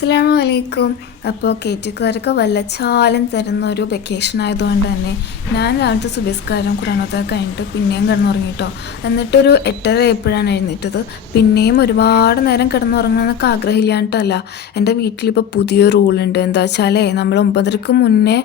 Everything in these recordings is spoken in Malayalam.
അസ്സലാമു അലൈക്കും. അപ്പോൾ കേറ്റുകാരൊക്കെ വല്ലച്ചാലും തരുന്ന ഒരു വെക്കേഷൻ ആയതുകൊണ്ട് തന്നെ ഞാൻ രാവിലത്തെ സുബഹിസ്കാരം ഖുർആനൊക്കെ കഴിഞ്ഞിട്ട് പിന്നെയും കിടന്നുറങ്ങിട്ടോ. എന്നിട്ടൊരു 8:30 എപ്പോഴാണ് എഴുന്നേറ്റത്. പിന്നെയും ഒരുപാട് നേരം കിടന്നുറങ്ങണമെന്നൊക്കെ ആഗ്രഹമില്ലാണ്ടല്ല. എൻ്റെ വീട്ടിലിപ്പോൾ പുതിയ റൂളുണ്ട്. എന്താ വെച്ചാലേ നമ്മൾ 9:30 മുന്നേ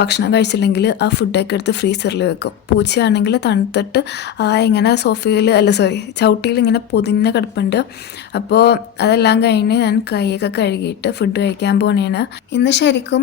ഭക്ഷണം കഴിച്ചില്ലെങ്കിൽ ആ ഫുഡൊക്കെ എടുത്ത് ഫ്രീസറിൽ വെക്കും. പൂച്ചയാണെങ്കിൽ തണുത്തിട്ട് ഇങ്ങനെ സോഫയിൽ ചവിട്ടിയിൽ ഇങ്ങനെ പൊതിഞ്ഞ് കിടപ്പുണ്ട്. അപ്പോൾ അതെല്ലാം കഴിഞ്ഞ് ഞാൻ കൈയൊക്കെ കഴുകിയിട്ട് ഫുഡ് കഴിക്കാൻ പോണേണ്. ഇന്ന് ശരിക്കും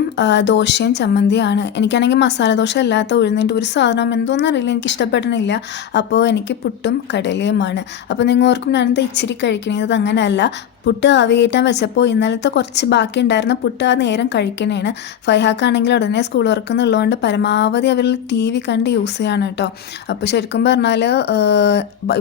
ദോശയും ചമ്മന്തിയാണ്. എനിക്കാണെങ്കിൽ മസാല ദോശ അല്ലാത്ത ഉഴുന്നിൻ്റെ ഒരു സാധനം എന്തോന്നറിയില്ല, എനിക്ക് ഇഷ്ടപ്പെടണില്ല. അപ്പോൾ എനിക്ക് പുട്ടും കടലയുമാണ്. അപ്പോൾ നിങ്ങൾ ഓർക്കും ഞാനെന്താ ഇച്ചിരി കഴിക്കണത്. അങ്ങനെയല്ല, പുട്ട് ആവി കയറ്റാൻ വെച്ചപ്പോൾ ഇന്നലത്തെ കുറച്ച് ബാക്കി ഉണ്ടായിരുന്ന പുട്ട് ആ നേരം കഴിക്കണേണ്. ഫൈഹാക്കാണെങ്കിൽ ഉടനെ സ്കൂൾ വർക്കുന്നുള്ളതുകൊണ്ട് പരമാവധി അവർ TV കണ്ട് യൂസ് ചെയ്യാണ് കേട്ടോ. അപ്പോൾ ശരിക്കും പറഞ്ഞാൽ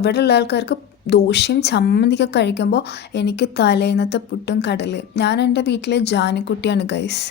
ഇവിടെയുള്ള ആൾക്കാർക്ക് ദോശയും ചമ്മന്തിയൊക്കെ കഴിക്കുമ്പോൾ എനിക്ക് തലേന്നത്തെ പുട്ടും കടലയും. ഞാൻ എൻ്റെ വീട്ടിലെ ജാനിക്കുട്ടിയാണ് ഗൈസ്.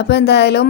അപ്പോൾ എന്തായാലും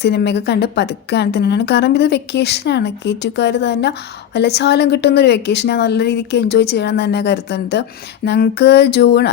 സിനിമയൊക്കെ കണ്ട് പതുക്കെയാണ് തന്നെയാണ്. കാരണം ഇത് വെക്കേഷനാണ്. കേറ്റുകാർ തന്നെ വല്ല ചാലം കിട്ടുന്നൊരു വെക്കേഷൻ ഞാൻ നല്ല രീതിക്ക് എൻജോയ് ചെയ്യണം എന്ന് തന്നെ കരുതുന്നത്. ഞങ്ങൾക്ക് ജൂൺ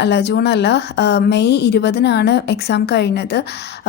അല്ല മെയ് 20-നാണ് എക്സാം കഴിഞ്ഞത്.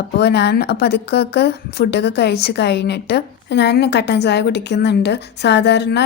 അപ്പോൾ ഞാൻ പതുക്കെ ഫുഡൊക്കെ കഴിച്ച് കഴിഞ്ഞിട്ട് ഞാൻ കട്ടൻ ചായ കുടിക്കുന്നുണ്ട്. സാധാരണ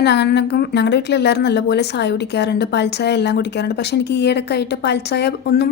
ഞങ്ങളുടെ വീട്ടിലെല്ലാവരും നല്ലപോലെ ചായ കുടിക്കാറുണ്ട്, പാൽ ചായ എല്ലാം കുടിക്കാറുണ്ട്. പക്ഷേ എനിക്ക് ഈയിടക്കായിട്ട് പാൽ ചായ ഒന്നും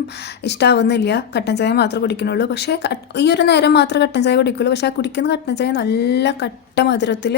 ഇഷ്ടമാവുന്നില്ല, കട്ടൻ ചായ മാത്രമേ കുടിക്കുന്നുള്ളൂ. പക്ഷേ ഈ ഒരു നേരം മാത്രമേ കട്ടൻ ചായ കുടിക്കുള്ളൂ. പക്ഷേ ആ കുടിക്കുന്ന കട്ടൻ ചായ നല്ല കട്ട മധുരത്തിൽ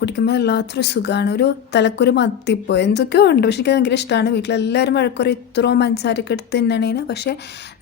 കുടിക്കുമ്പോൾ വല്ലാത്തൊരു സുഖമാണ്. ഒരു തലക്കൊരു മത്തിപ്പോ എന്തൊക്കെയോ ഉണ്ട്. പക്ഷേ എനിക്ക് ഭയങ്കര ഇഷ്ടമാണ്. വീട്ടിലെല്ലാവരും വഴക്കുറ ഇത്രയും പഞ്ചസാരയൊക്കെ എടുത്ത് തിന്നണേന്. പക്ഷേ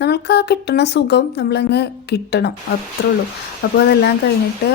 നമ്മൾക്ക് ആ കിട്ടുന്ന സുഖം നമ്മളങ്ങ് കിട്ടണം, അത്രേ ഉള്ളൂ. അപ്പോൾ അതെല്ലാം കഴിഞ്ഞിട്ട്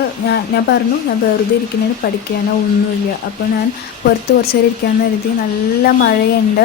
ഞാൻ പറഞ്ഞു ഞാൻ വെറുതെ ഇരിക്കുന്നതിന് പഠിക്കാനോ ഒന്നുമില്ല. അപ്പോൾ ഞാൻ പുറത്ത് കുറച്ച് നേരം ഇരിക്കാമെന്ന് കരുതി. നല്ല മഴയുണ്ട്.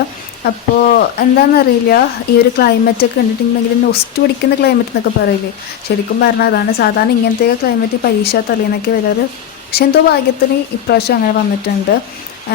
അപ്പോൾ എന്താണെന്നറിയില്ല, ഈ ഒരു ക്ലൈമറ്റൊക്കെ കണ്ടിട്ടുണ്ടെങ്കിൽ നൊസ്റ്റ് പിടിക്കുന്ന ക്ലൈമറ്റ് എന്നൊക്കെ പറയില്ലേ, ശരിക്കും പറഞ്ഞാൽ അതാണ്. സാധാരണ ഇങ്ങനത്തെ ക്ലൈമറ്റ് പരീക്ഷ തലേന്നൊക്കെ വരാറ്. പക്ഷെ എന്തോ ഭാഗ്യത്തിന് ഇപ്രാവശ്യം അങ്ങനെ വന്നിട്ടുണ്ട്.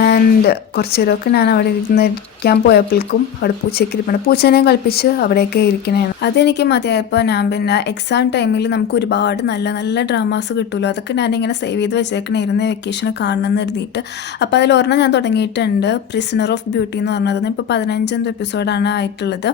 ആൻഡ് കുറച്ച് നേരമൊക്കെ ഞാൻ അവിടെ ഇരിക്കാൻ പോയപ്പോഴേക്കും അവിടെ പൂച്ചയ്ക്ക് ഇരിപ്പുണ്ട്. പൂച്ചനെ കളിപ്പിച്ച് അവിടെയൊക്കെ ഇരിക്കണേണ്. അതെനിക്ക് മതിയായപ്പോൾ ഞാൻ പിന്നെ എക്സാം ടൈമിൽ നമുക്ക് ഒരുപാട് നല്ല നല്ല ഡ്രാമാസ് കിട്ടുമല്ലോ, അതൊക്കെ ഞാനിങ്ങനെ സേവ് ചെയ്ത് വെച്ചേക്കണായിരുന്നു വെക്കേഷന് കാണണമെന്ന് കരുതിയിട്ട്. അപ്പോൾ അതിലൊരെണ്ണം ഞാൻ തുടങ്ങിയിട്ടുണ്ട്, പ്രിസണർ ഓഫ് ബ്യൂട്ടി എന്ന് പറഞ്ഞത്. ഇപ്പോൾ 15 എപ്പിസോഡാണ് ആയിട്ടുള്ളത്.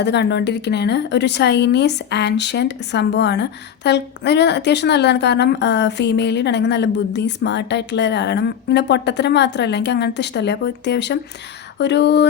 അത് കണ്ടുകൊണ്ടിരിക്കണേണ്. ഒരു ചൈനീസ് ആൻഷ്യൻറ്റ് സംഭവമാണ്. ഒരു അത്യാവശ്യം നല്ലതാണ്. കാരണം ഫീമെയിലിനാണെങ്കിൽ നല്ല ബുദ്ധി സ്മാർട്ടായിട്ടുള്ള ഒരാളാണ്. ഇങ്ങനെ പൊട്ടത്തരം മാത്രമല്ല, എനിക്ക് അങ്ങനത്തെ ഇഷ്ടമല്ല. അപ്പോൾ അത്യാവശ്യം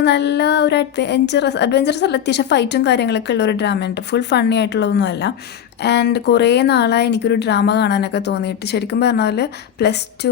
നല്ല ഒരു അഡ്വഞ്ചറസ് അല്ല, അത്യാവശ്യം ഫൈറ്റും കാര്യങ്ങളൊക്കെ ഉള്ള ഒരു ഡ്രാമയുണ്ട്. ഫുൾ ഫണ്ണി ആയിട്ടുള്ളതൊന്നുമല്ല. ആൻഡ് കുറേ നാളായി എനിക്കൊരു ഡ്രാമ കാണാനൊക്കെ തോന്നിയിട്ട്. ശരിക്കും പറഞ്ഞാൽ +2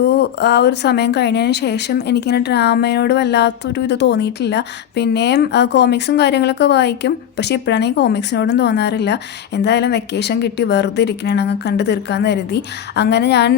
ആ ഒരു സമയം കഴിഞ്ഞതിന് ശേഷം എനിക്കിങ്ങനെ ഡ്രാമയോട് വല്ലാത്തൊരു ഇത് തോന്നിയിട്ടില്ല. പിന്നെയും കോമിക്സും കാര്യങ്ങളൊക്കെ വായിക്കും, പക്ഷേ ഇപ്പോഴാണെങ്കിൽ കോമിക്സിനോടും തോന്നാറില്ല. എന്തായാലും വെക്കേഷൻ കിട്ടി വെറുതെ ഇരിക്കണേ, അങ്ങ് കണ്ട് തീർക്കാമെന്ന് കരുതി. അങ്ങനെ ഞാൻ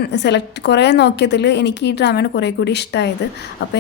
കുറേ നോക്കിയതിൽ എനിക്ക് ഈ ഡ്രാമയാണ് കുറേ കൂടി ഇഷ്ടമായത്. അപ്പോൾ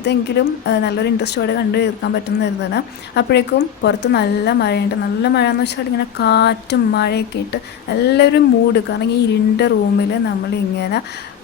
ഇതെങ്കിലും നല്ലൊരു ഇൻട്രസ്റ്റോടെ കണ്ട് തീർക്കാൻ പറ്റുമെന്ന് കരുതാണ്. അപ്പോഴേക്കും പുറത്ത് നല്ല മഴയുണ്ട്. നല്ല മഴ എന്ന് വെച്ചാൽ ഇങ്ങനെ കാറ്റും മഴയും ഇട്ട് നല്ലൊരു മൂഡ്. കാരണം ഈ ഇരുണ്ട റൂമിൽ നമ്മളിങ്ങനെ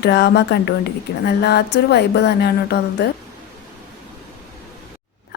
ഡ്രാമ കണ്ടുകൊണ്ടിരിക്കണം, നല്ലാത്തൊരു വൈബ് തന്നെയാണ് കേട്ടോ അത്.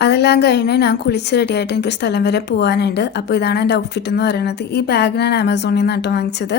അതെല്ലാം കഴിഞ്ഞ് ഞാൻ കുളിച്ച് റെഡിയായിട്ട് എനിക്കൊരു സ്ഥലം വരെ പോകാനുണ്ട്. അപ്പോൾ ഇതാണ് എൻ്റെ ഔട്ട്ഫിറ്റ് എന്ന് പറയുന്നത്. ഈ ബാഗ് ഞാൻ ആമസോണിൽ നിന്നാണ് കേട്ടോ വാങ്ങിച്ചത്.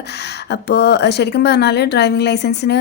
അപ്പോൾ ശരിക്കും പറഞ്ഞാൽ ഡ്രൈവിംഗ് ലൈസൻസിന്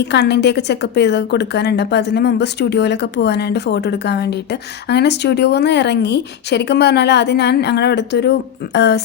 ഈ കണ്ണിൻ്റെയൊക്കെ ചെക്കപ്പ് ചെയ്തൊക്കെ കൊടുക്കാനുണ്ട്. അപ്പോൾ അതിന് മുമ്പ് സ്റ്റുഡിയോയിലൊക്കെ പോകാനുണ്ട് ഫോട്ടോ എടുക്കാൻ വേണ്ടിയിട്ട്. അങ്ങനെ സ്റ്റുഡിയോയിൽ നിന്ന് ഇറങ്ങി ശരിക്കും പറഞ്ഞാൽ ആദ്യം ഞാൻ ഞങ്ങളുടെ അടുത്തൊരു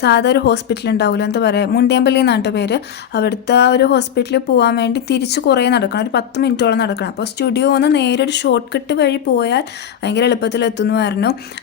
സാധാ ഒരു ഹോസ്പിറ്റൽ ഉണ്ടാവില്ല, എന്താ പറയുക, മുണ്ടിയമ്പള്ളി എന്നാണ് പേര്. അവിടുത്തെ ആ ഒരു ഹോസ്പിറ്റലിൽ പോകാൻ വേണ്ടി തിരിച്ച് കുറേ നടക്കണം, ഒരു 10 മിനിറ്റോളം നടക്കണം. അപ്പോൾ സ്റ്റുഡിയോ ഒന്ന് നേരെ ഒരു ഷോർട്ട് കട്ട് വഴി പോയാൽ ഭയങ്കര എളുപ്പത്തിൽ എത്തുന്നു.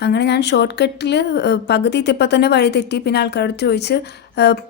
അങ്ങനെ ഞാൻ ഷോർട്ട് കട്ടിൽ പകുതി എത്തിയപ്പോൾ തന്നെ വഴി തെറ്റി. പിന്നെ ആൾക്കാരോട് ചോദിച്ച്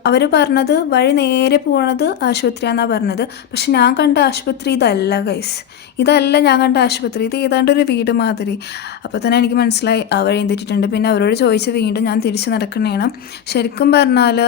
അവർ പറഞ്ഞത് വഴി നേരെ പോകണത് ആശുപത്രിയാണെന്നാണ് പറഞ്ഞത്. പക്ഷെ ഞാൻ കണ്ട ആശുപത്രി ഇതല്ല ഗൈസ്, ഇതല്ല ഞാൻ കണ്ട ആശുപത്രി. ഇത് ഏതാണ്ട് ഒരു വീട് മാതിരി. അപ്പോൾ തന്നെ എനിക്ക് മനസ്സിലായി ആ വഴി തെറ്റിയിട്ടുണ്ട്. പിന്നെ അവരോട് ചോദിച്ച് വീണ്ടും ഞാൻ തിരിച്ച് നടക്കണേണം. ശരിക്കും പറഞ്ഞാൽ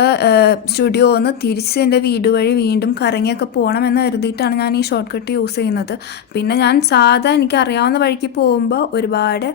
സ്റ്റുഡിയോ ഒന്ന് തിരിച്ച് എൻ്റെ വീട് വഴി വീണ്ടും കറങ്ങിയൊക്കെ പോകണമെന്ന് കരുതിയിട്ടാണ് ഞാൻ ഈ ഷോർട്ട് കട്ട് യൂസ് ചെയ്യുന്നത്. പിന്നെ ഞാൻ എനിക്ക് അറിയാവുന്ന വഴിക്ക് പോകുമ്പോൾ ഒരുപാട്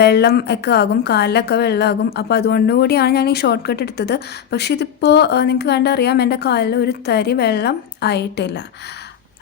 വെള്ളം ഒക്കെ ആകും, കാലിലൊക്കെ വെള്ളമാകും. അപ്പോൾ അതുകൊണ്ടുകൂടിയാണ് ഞാൻ ഈ ഷോർട്ട് കട്ട് എടുത്തത്. പക്ഷേ ഇതിപ്പോൾ നിങ്ങൾക്ക് കണ്ടറിയാം, എൻ്റെ കാലിൽ ഒരു തരി വെള്ളം ആയിട്ടില്ല.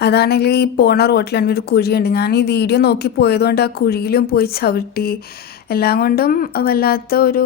അതാണെങ്കിൽ ഈ പോണ റോട്ടിലാണെങ്കിൽ ഒരു കുഴിയുണ്ട്. ഞാൻ ഈ വീഡിയോ നോക്കി പോയതുകൊണ്ട് ആ കുഴിയിലും പോയി ചവിട്ടി. എല്ലാം കൊണ്ടും വല്ലാത്ത ഒരു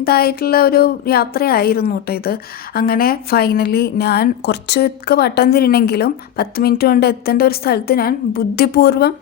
ഇതായിട്ടുള്ള ഒരു യാത്രയായിരുന്നു കേട്ടോ ഇത്. അങ്ങനെ ഫൈനലി ഞാൻ കുറച്ചൊക്കെ വട്ടം തിരിണെങ്കിലും 10 മിനിറ്റ് കൊണ്ട് എത്തേണ്ട ഒരു സ്ഥലത്ത് ഞാൻ ബുദ്ധിപൂർവ്വം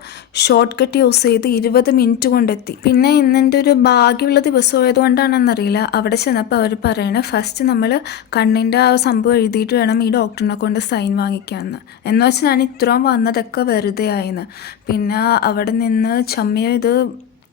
ഷോർട്ട് കട്ട് യൂസ് ചെയ്ത് 20 മിനിറ്റ് കൊണ്ടെത്തി. പിന്നെ ഇന്നെൻ്റെ ഒരു ഭാഗ്യമുള്ള ദിവസമായതുകൊണ്ടാണെന്നറിയില്ല, അവിടെ ചെന്നപ്പോൾ അവർ പറയണ ഫസ്റ്റ് നമ്മൾ കണ്ണിൻ്റെ ആ സംഭവം എഴുതിയിട്ട് വേണം ഈ ഡോക്ടറിനെ കൊണ്ട് സൈൻ വാങ്ങിക്കാമെന്ന്. എന്ന് വെച്ചാൽ ഞാൻ ഇത്രയും വന്നതൊക്കെ വെറുതെ ആയിന്ന്. പിന്നെ അവിടെ നിന്ന് ചമ്മയോ ഇത്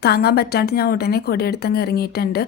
താങ്ങാൻ പറ്റാണ്ട് ഞാൻ ഉടനെ കൊടിയെടുത്തങ്ങ് ഇറങ്ങിയിട്ടുണ്ട്.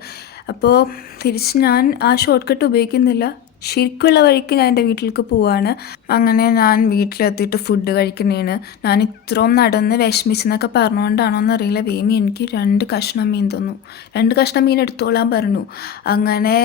അപ്പോൾ തിരിച്ച് ഞാൻ ആ ഷോർട്ട് കട്ട് ഉപയോഗിക്കുന്നില്ല, ശരിക്കുള്ള വഴിക്ക് ഞാൻ എൻ്റെ വീട്ടിലേക്ക് പോവാണ്. അങ്ങനെ ഞാൻ വീട്ടിലെത്തിയിട്ട് ഫുഡ് കഴിക്കുന്നതാണ്. ഞാൻ ഇത്രയും നടന്ന് വിഷമിച്ചെന്നൊക്കെ പറഞ്ഞുകൊണ്ടാണോ എന്നറിയില്ല, വേമി എനിക്ക് 2 കഷ്ണം മീൻ തന്നു. 2 കഷ്ണം മീൻ എടുത്തോളാൻ പറഞ്ഞു. അങ്ങനെ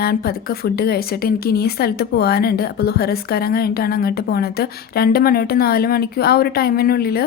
ഞാൻ പതുക്കെ ഫുഡ് കഴിച്ചിട്ട് എനിക്ക് ഇനിയും സ്ഥലത്ത് പോകാനുണ്ട്. അപ്പോൾ ഹെറസ്കാരം കഴിഞ്ഞിട്ടാണ് അങ്ങോട്ട് പോണത്. 2 മണി തൊട്ട് 4 മണിക്ക് ആ ഒരു ടൈമിനുള്ളിൽ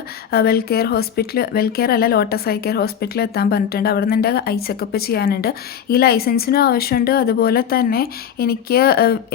വെൽകെയർ അല്ല ലോട്ടസ് ഐ കെയർ ഹോസ്പിറ്റലിൽ എത്താൻ പറഞ്ഞിട്ടുണ്ട്. അവിടെ നിന്ന് എൻ്റെ ഐ ചെക്കപ്പ് ചെയ്യാനുണ്ട്. ഈ ലൈസൻസിനും ആവശ്യമുണ്ട്. അതുപോലെ തന്നെ എനിക്ക്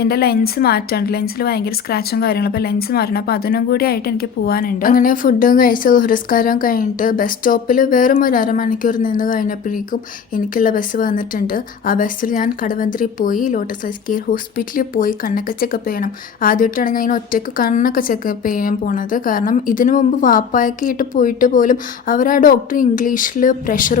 എൻ്റെ ലെൻസ് മാറ്റാണ്ട്, ലെൻസിൽ ഭയങ്കര സ്ക്രാച്ചും കാര്യങ്ങളും, അപ്പോൾ ലെൻസ് മാറ്റണം. അപ്പോൾ അതിനും കൂടി ആയിട്ട് എനിക്ക് പോകാനുണ്ട്. അങ്ങനെ ഫുഡും കഴിച്ച് പുരസ്കാരം കഴിഞ്ഞിട്ട് ബസ് സ്റ്റോപ്പിൽ വെറും ഒരു അരമണിക്കൂർ നിന്ന് കഴിഞ്ഞപ്പോഴേക്കും എനിക്കുള്ള ബസ് വന്നിട്ടുണ്ട്. ആ ബസ്സിൽ ഞാൻ കടവന്ത്രി പോയി ലോട്ടസ് ഐ കെയർ ഹോസ്പിറ്റലിൽ പോയി കണ്ണൊക്കെ ചെക്കപ്പ് ചെയ്യണം. ആദ്യമായിട്ടാണ് ഞാൻ ഒറ്റയ്ക്ക് കണ്ണൊക്കെ ചെക്കപ്പ് ചെയ്യാൻ പോണത്. കാരണം ഇതിനു മുമ്പ് വാപ്പായൊക്കെ ആയിട്ട് പോയിട്ട് പോലും അവർ ആ ഡോക്ടർ ഇംഗ്ലീഷിൽ പ്രഷർ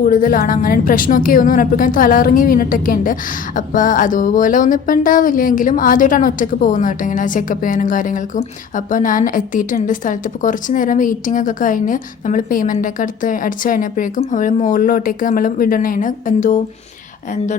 കൂടുതലാണ്, അങ്ങനെ പ്രശ്നമൊക്കെ ആവുമെന്ന് പറഞ്ഞപ്പോഴേക്കും തലറിങ്ങി വീണിട്ടൊക്കെ ഉണ്ട്. അപ്പോൾ അതുപോലെ ഒന്നും ഇപ്പം ഉണ്ടാവില്ല. എങ്കിലും ആദ്യമായിട്ടാണ് ഒറ്റയ്ക്ക് പോകുന്നത് കേട്ടോ ഇങ്ങനെ ചെക്കപ്പ് ചെയ്യാനും കാര്യങ്ങൾക്കും. അപ്പോൾ ഞാൻ എത്തിയിട്ടുണ്ട് സ്ഥലത്ത്. ഇപ്പോൾ കുറച്ച് നേരം വെയിറ്റിംഗ് ഒക്കെ കഴിഞ്ഞ് നമ്മൾ പേയ്മെൻറ്റൊക്കെ അടിച്ചു കഴിഞ്ഞപ്പോഴേക്കും അവർ മുകളിലോട്ടേക്ക് നമ്മൾ വിടണേന് എന്തോ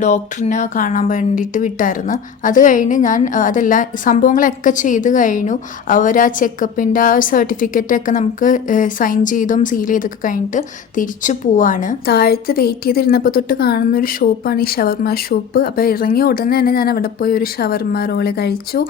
ഡോക്ടറിനെ കാണാൻ വേണ്ടിയിട്ട് വിട്ടായിരുന്നു. അത് കഴിഞ്ഞ് ഞാൻ അതെല്ലാം സംഭവങ്ങളൊക്കെ ചെയ്ത് കഴിഞ്ഞു. അവർ ആ ചെക്കപ്പിൻ്റെ ആ സർട്ടിഫിക്കറ്റൊക്കെ നമുക്ക് സൈൻ ചെയ്തും സീൽ ചെയ്തൊക്കെ കഴിഞ്ഞിട്ട് തിരിച്ചു പോവാണ്. താഴത്ത് വെയിറ്റ് ചെയ്തിരുന്നപ്പോൾ തൊട്ട് കാണുന്നൊരു ഷോപ്പാണ് ഈ ഷവർമ ഷോപ്പ്. അപ്പോൾ ഇറങ്ങിയ ഉടനെ തന്നെ ഞാൻ അവിടെ പോയി ഒരു ഷവർമ റോള് കഴിച്ചു.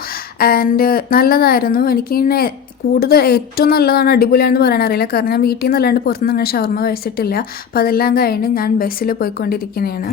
ആൻഡ് നല്ലതായിരുന്നു. എനിക്കിങ്ങനെ കൂടുതൽ ഏറ്റവും നല്ലതാണ് അടിപൊളിയാണെന്ന് പറയാനറിയില്ല, കാരണം ഞാൻ വീട്ടിൽ നിന്ന് അല്ലാണ്ട് പുറത്തുനിന്ന് അങ്ങനെ ഷവർമ കഴിച്ചിട്ടില്ല. അപ്പോൾ അതെല്ലാം കഴിഞ്ഞ് ഞാൻ ബസ്സിൽ പോയിക്കൊണ്ടിരിക്കുന്നതാണ്.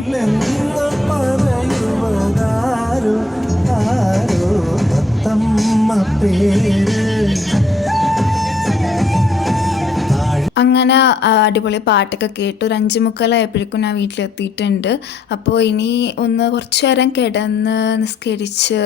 അങ്ങനെ അടിപൊളി പാട്ടൊക്കെ കേട്ടു. ഒരു 5:45 ഞാൻ വീട്ടിലെത്തിയിട്ടുണ്ട്. അപ്പോൾ ഇനി ഒന്ന് കുറച്ച് നേരം കിടന്ന് നിസ്കരിച്ച്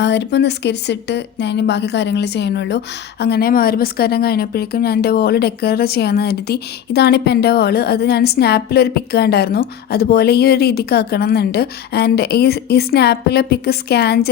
മഗ്‌രിബ് നിസ്കരിച്ചിട്ട് ഞാൻ ബാക്കി കാര്യങ്ങൾ ചെയ്യുന്നുള്ളൂ. അങ്ങനെ മഗ്‌രിബ് നിസ്കാരം കഴിഞ്ഞപ്പോഴേക്കും ഞാൻ എൻ്റെ വോൾ ഡെക്കറേറ്റ് ചെയ്യാമെന്ന് കരുതി. ഇതാണിപ്പോൾ എൻ്റെ വോൾ. അത് ഞാൻ സ്നാപ്പിലൊരു പിക്ക് കണ്ടായിരുന്നു, അതുപോലെ ഈ ഒരു രീതിക്ക് ആക്കണം എന്നുണ്ട്. ആൻഡ് ഈ സ്നാപ്പിലെ പിക്ക് സ്കാൻ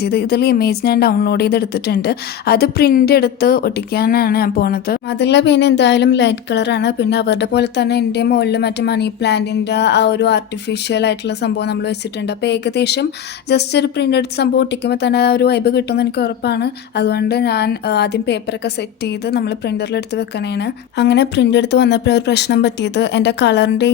ചെയ്ത് ഇതിൽ ഇമേജ് ഞാൻ ഡൗൺലോഡ് ചെയ്തെടുത്തിട്ടുണ്ട്. അത് പ്രിൻ്റ് എടുത്ത് ഒട്ടിക്കാനാണ് ഞാൻ പോണത്. അതിൽ പിന്നെ എന്തായാലും ലൈറ്റ് കളറാണ്. പിന്നെ അവരുടെ പോലെ തന്നെ എൻ്റെ മുകളിൽ മറ്റേ മണി പ്ലാന്റിൻ്റെ ആ ഒരു ആർട്ടിഫിഷ്യൽ ആയിട്ടുള്ള സംഭവം നമ്മൾ വെച്ചിട്ടുണ്ട്. അപ്പോൾ ഏകദേശം ജസ്റ്റ് ഒരു പ്രിൻ്റ് എടുത്ത് സംഭവം ഒട്ടിക്കുമ്പോൾ തന്നെ ആ ഒരു വൈബ് കിട്ടുമെന്ന് എനിക്ക് ഉറപ്പാണ്. അതുകൊണ്ട് ഞാൻ ആദ്യം പേപ്പറൊക്കെ സെറ്റ് ചെയ്ത് നമ്മൾ പ്രിൻ്ററിലെടുത്ത് വെക്കണേണ്. അങ്ങനെ പ്രിൻ്റ് എടുത്ത് വന്നപ്പോൾ ഒരു പ്രശ്നം പറ്റിയത് എൻ്റെ കളറിൻ്റെ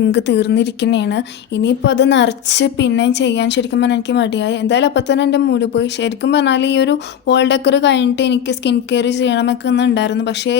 ഇങ്ക് തീർന്നിരിക്കുന്നതാണ്. ഇനിയിപ്പോൾ അത് നിറച്ച് പിന്നെയും ചെയ്യാൻ ശരിക്കും പറഞ്ഞാൽ എനിക്ക് മടിയായി. എന്തായാലും അപ്പോൾ തന്നെ എൻ്റെ മൂഡ് പോയി. ശരിക്കും പറഞ്ഞാൽ ഈ ഒരു വോൾ ഡെക്കർ കഴിഞ്ഞിട്ട് എനിക്ക് സ്കിൻ കെയർ ചെയ്യണമൊക്കെ ഒന്നുണ്ടായിരുന്നു. പക്ഷേ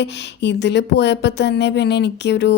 ഇതിൽ പോയപ്പോൾ തന്നെ പിന്നെ എനിക്കൊരു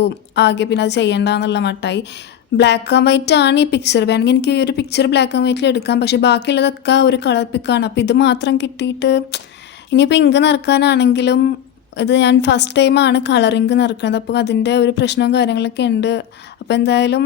ആകെ പിന്നെ അത് ചെയ്യേണ്ടെന്നുള്ള മട്ടായി. ബ്ലാക്ക് ആൻഡ് വൈറ്റ് ആണ് ഈ പിക്ചർ. വേണമെങ്കിൽ എനിക്ക് ഈ ഒരു പിക്ചർ ബ്ലാക്ക് ആൻഡ് വൈറ്റിൽ എടുക്കാം, പക്ഷേ ബാക്കിയുള്ളതൊക്കെ ഒരു കളർ പിക്കാണ്. അപ്പോൾ ഇത് മാത്രം കിട്ടിയിട്ട് ഇനിയിപ്പോൾ ഇങ്ക് നിറക്കാനാണെങ്കിലും ഇത് ഞാൻ ഫസ്റ്റ് ടൈമാണ് കളറിങ്ക് നിറക്കുന്നത്. അപ്പോൾ അതിൻ്റെ ഒരു പ്രശ്നവും കാര്യങ്ങളൊക്കെ ഉണ്ട്. അപ്പോൾ എന്തായാലും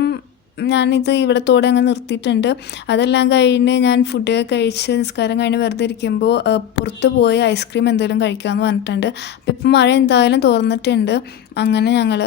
ഞാനിത് ഇവിടത്തോടെ അങ്ങ് നിർത്തിയിട്ടുണ്ട്. അതെല്ലാം കഴിഞ്ഞ് ഞാൻ ഫുഡൊക്കെ കഴിച്ച് നിസ്കാരം കഴിഞ്ഞ് വെറുതെ ഇരിക്കുമ്പോൾ പുറത്ത് പോയി ഐസ്ക്രീം എന്തെങ്കിലും കഴിക്കാമെന്ന് പറഞ്ഞിട്ടുണ്ട്. അപ്പോൾ ഇപ്പം മഴ എന്തായാലും തോർന്നിട്ടുണ്ട്. അങ്ങനെ ഞങ്ങൾ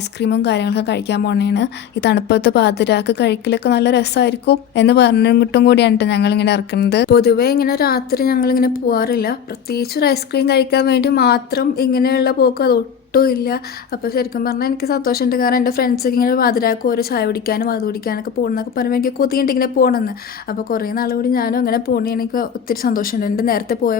ഐസ്ക്രീമും കാര്യങ്ങളൊക്കെ കഴിക്കാൻ പോണേണ്. ഈ തണുപ്പത്ത് പാതിരാക്ക് കഴിക്കലൊക്കെ നല്ല രസമായിരിക്കും എന്ന് പറഞ്ഞിട്ടും കൂടിയാണ് ഞങ്ങളിങ്ങനെ ഇറക്കുന്നത്. പൊതുവേ ഇങ്ങനെ രാത്രി ഞങ്ങളിങ്ങനെ പോകാറില്ല, പ്രത്യേകിച്ച് ഒരു ഐസ്ക്രീം കഴിക്കാൻ വേണ്ടി മാത്രം ഇങ്ങനെയുള്ള പോക്ക് അതൊട്ടും ഇല്ല. അപ്പോൾ ശരിക്കും പറഞ്ഞാൽ എനിക്ക് സന്തോഷമുണ്ട്, കാരണം എൻ്റെ ഫ്രണ്ട്സൊക്കെ ഇങ്ങനെ പാതിരാക്ക് ഓരോ ചായ കുടിക്കാനും അത് കുടിക്കാനൊക്കെ പോകണമെന്നൊക്കെ പറയുമ്പോൾ എനിക്ക് കൊതിയുണ്ട് ഇങ്ങനെ പോകണമെന്ന്. അപ്പോൾ കുറേ നാൾ കൂടി ഞാനും അങ്ങനെ പോകണേ എനിക്ക് ഒത്തിരി സന്തോഷമുണ്ട്. എൻ്റെ നേരത്തെ പോയ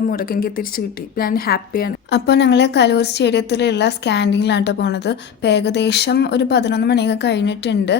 മൂടൊക്കെ എനിക്ക് തിരിച്ച് കിട്ടി. ഞാൻ ഹാപ്പിയാണ്. അപ്പോൾ ഞങ്ങൾ കലൂർ സ്റ്റേഡിയത്തിലുള്ള സ്കാൻഡിങ്ങിലാണ് കേട്ടോ പോണത്. ഇപ്പോൾ ഏകദേശം ഒരു 11 മണിയൊക്കെ കഴിഞ്ഞിട്ടുണ്ട്.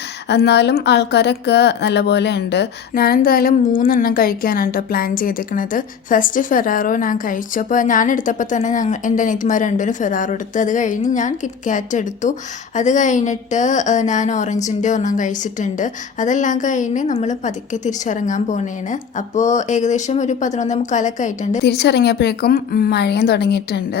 എന്നാലും ആൾക്കാരൊക്കെ നല്ലപോലെ ഉണ്ട്. ഞാൻ എന്തായാലും 3 എണ്ണം കഴിക്കാനാണ് കേട്ടോ പ്ലാൻ ചെയ്തിരിക്കുന്നത്. ഫസ്റ്റ് ഫെറാറോ ഞാൻ കഴിച്ചു. അപ്പോൾ ഞാൻ എടുത്തപ്പോൾ തന്നെ എൻ്റെ അനിയത്തിമാർ 2 ഫെറാറോ എടുത്ത്. അത് കഴിഞ്ഞ് ഞാൻ കിറ്റ് കാറ്റ് എടുത്തു. അത് കഴിഞ്ഞിട്ട് ഞാൻ ഓറഞ്ചിൻ്റെ ഒരെണ്ണം കഴിച്ചിട്ടുണ്ട്. അതെല്ലാം കഴിഞ്ഞ് നമ്മൾ പതുക്കെ തിരിച്ചിറങ്ങാൻ പോണേണ്. അപ്പോൾ ഏകദേശം ഒരു 11:45 ആയിട്ടുണ്ട്. തിരിച്ചിറങ്ങിയപ്പോഴേക്കും മഴയും തുടങ്ങിയിട്ടുണ്ട്.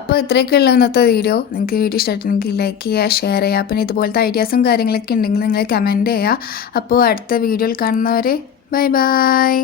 അപ്പോൾ ഇത്രയൊക്കെയുള്ള ഇന്നത്തെ വീഡിയോ. നിങ്ങൾക്ക് വീഡിയോ ഇഷ്ടമായിട്ടുണ്ടെങ്കിൽ ലൈക്ക് ചെയ്യുക, ഷെയർ ചെയ്യുക. പിന്നെ ഇതുപോലത്തെ ഐഡിയാസും കാര്യങ്ങളൊക്കെ ഉണ്ടെങ്കിൽ നിങ്ങൾ കമൻറ്റ് ചെയ്യുക. അപ്പോൾ അടുത്ത വീഡിയോയിൽ കാണുന്നവരെ ബൈ ബൈ.